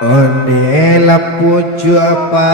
Onde la pucu apa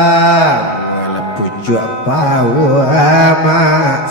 ma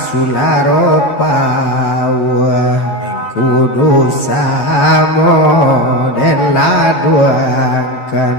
sularo pawa kudu samo den laduakan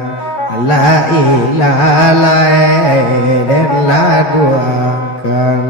la ilaha den laduakan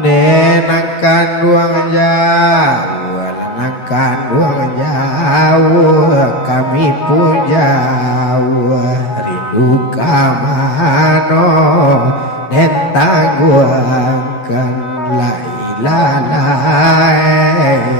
nenakan duang jawa nenakan duang jawa kami pujawa rindu kamano den tangguakan la ilaha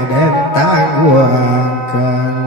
den tangguakan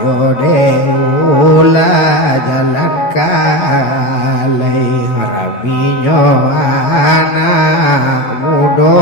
Yode ula jalan kalai Rabbinyo anak mudo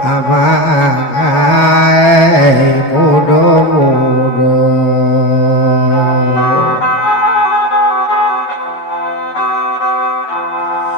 amangai mudo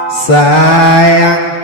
sayangkan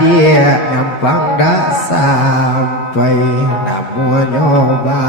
dia nyampang dak sampai namun nyoba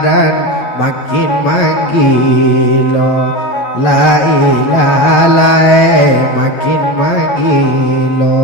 dan makin manggilo la ilaha makin manggilo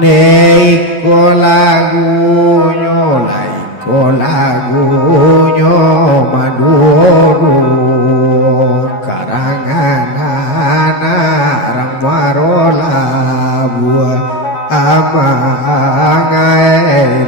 Neiko lagunyo maduro karangan anak rangwarola buah amangai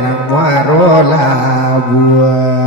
rangwarola buah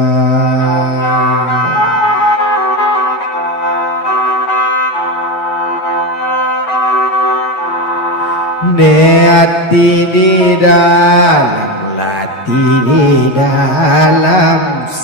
Neati di dalam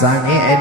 sange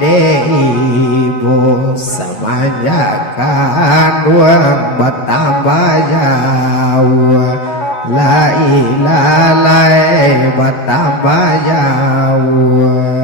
ibu samanyakan duang bertambah jauh la ilaha bertambah jauh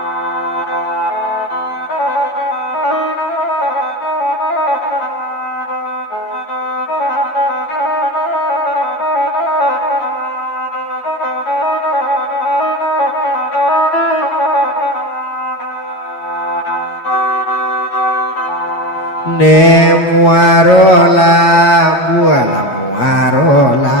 Muarola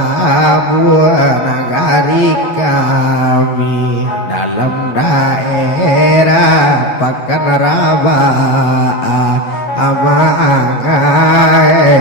buah nagari kami dalam daerah Pakan Rabaa amangai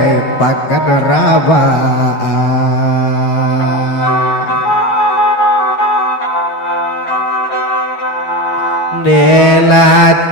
Pakan Rabaa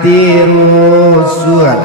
Tirusua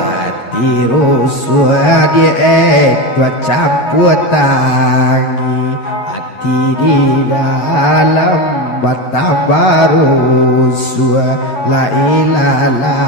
dua campur tangi hati di dalam batang rusua la ilaha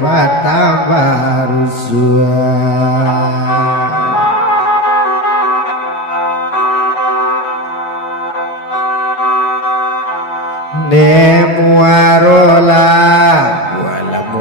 batang rusua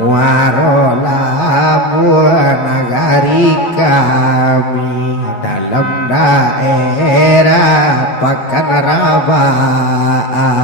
muarola buah nagari kami dalam daerah Pakan Rabaa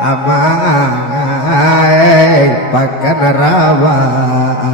amangai Pakan Rabaa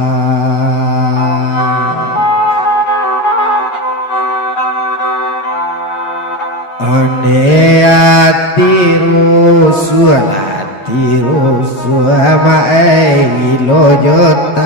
Tirusua mae lojotangi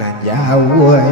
nan jawa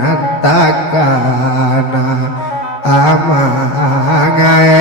nantakana amangai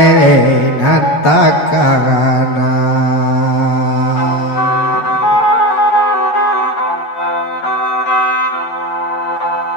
nantakana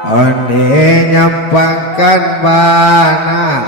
onde nyampangkan bana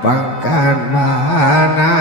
pangkan mana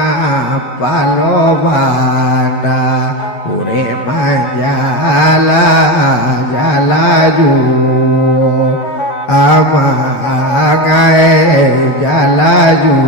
palobana ure manjala jalaju amangai jalaju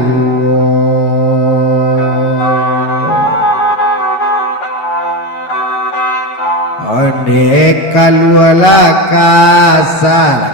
Onde kalua kasa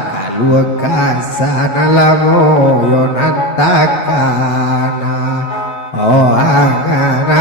nalamo yonantakana o angan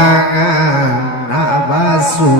nabasu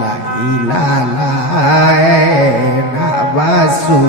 la ilalae nabasu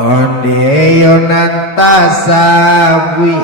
Onde yonantasabui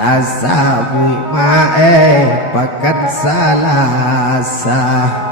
tasabui mae pakan salasa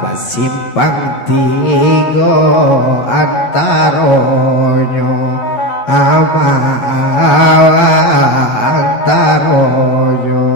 basimpang tigo antaronyo ama antaronyo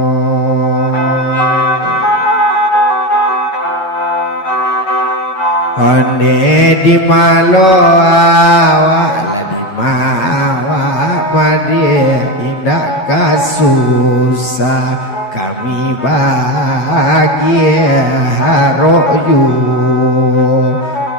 Onde di malo awala di mawa madie indah kasusah kami bahagia haroyu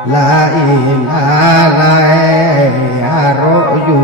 la ilaha haroyu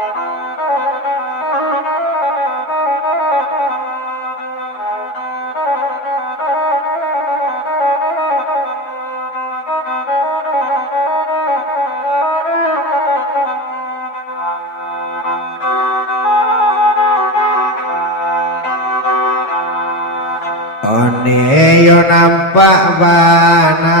One yo nampak bana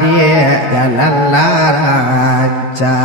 dia jalan laranca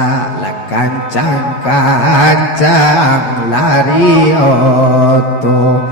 kancang lari oto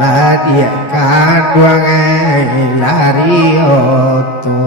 la dia kaduangai lari oto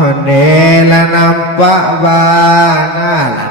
One la nampak bana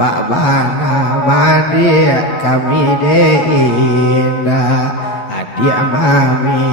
Pak Bana Madia kami deinda adik mami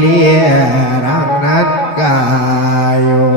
liarangan kayo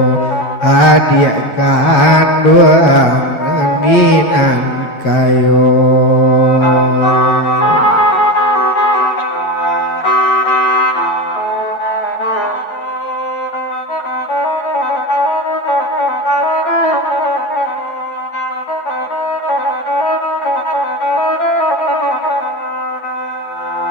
adik kandung ngendinan kayo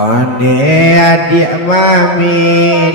Onde adik mami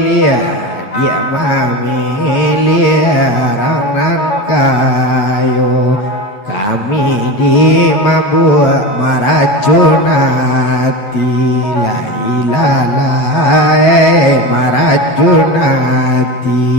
liarangan kayo kami di mabuk maracunati la ilaha maracunati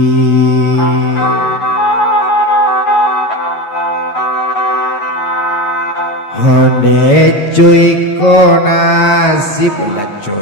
Onde cuy ko nasib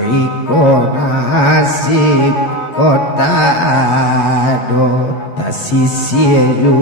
Iko nasib kota ado tasisilu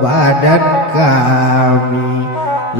badan kami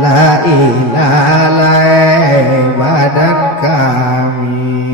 la ilaha badan kami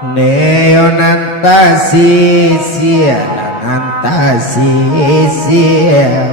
Neonantasi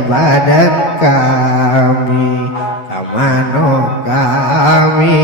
badan kami kamano kami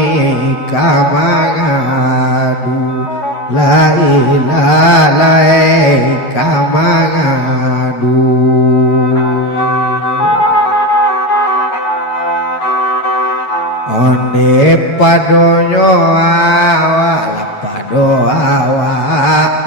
kamangadu la ilaha kamangadu Onde padonyo awak doa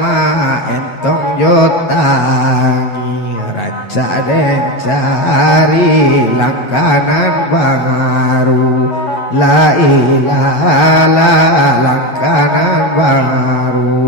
ma entong jotangi caden cari langkanan baru la ilaha langkanan baru.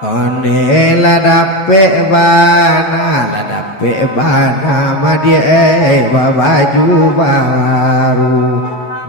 One ladape bana madie baju baru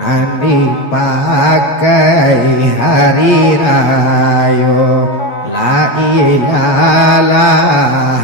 nanti pakai hari rayo la ilaha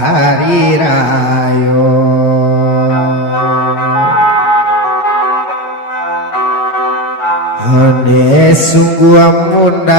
hari rayo. Hone sungguh pun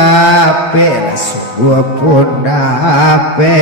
dape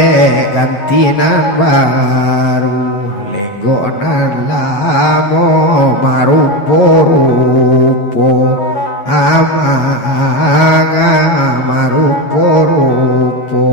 gantinan baru lenggonan lamo marupo-rupo amanga marupo-rupo.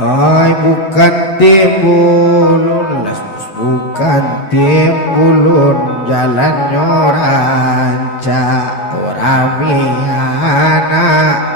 Ay bukan timbulun bukan timbulun jalannya rancak oramiana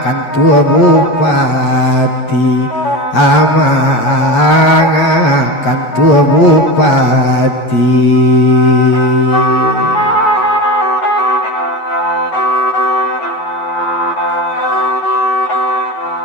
kan tua bupati amanga kan tua bupati.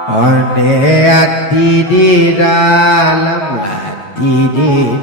One hati di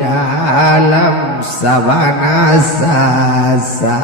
dalam sabana sasa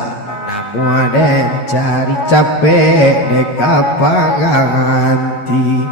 namun ada cari capek deka paganti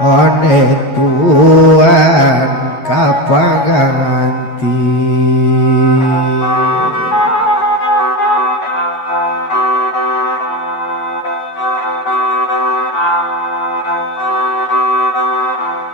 one Tuhan kapaganti.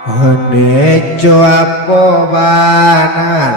Hone cuapo bana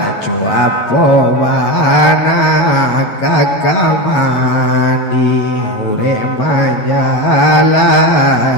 kakamandi ure manjala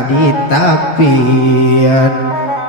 di tapian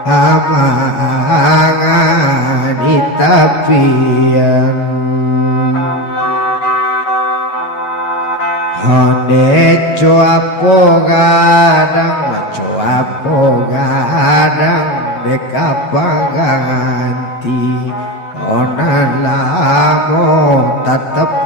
amanga di tapian. Hone cuapo gadang deka paganti onan lamo tetep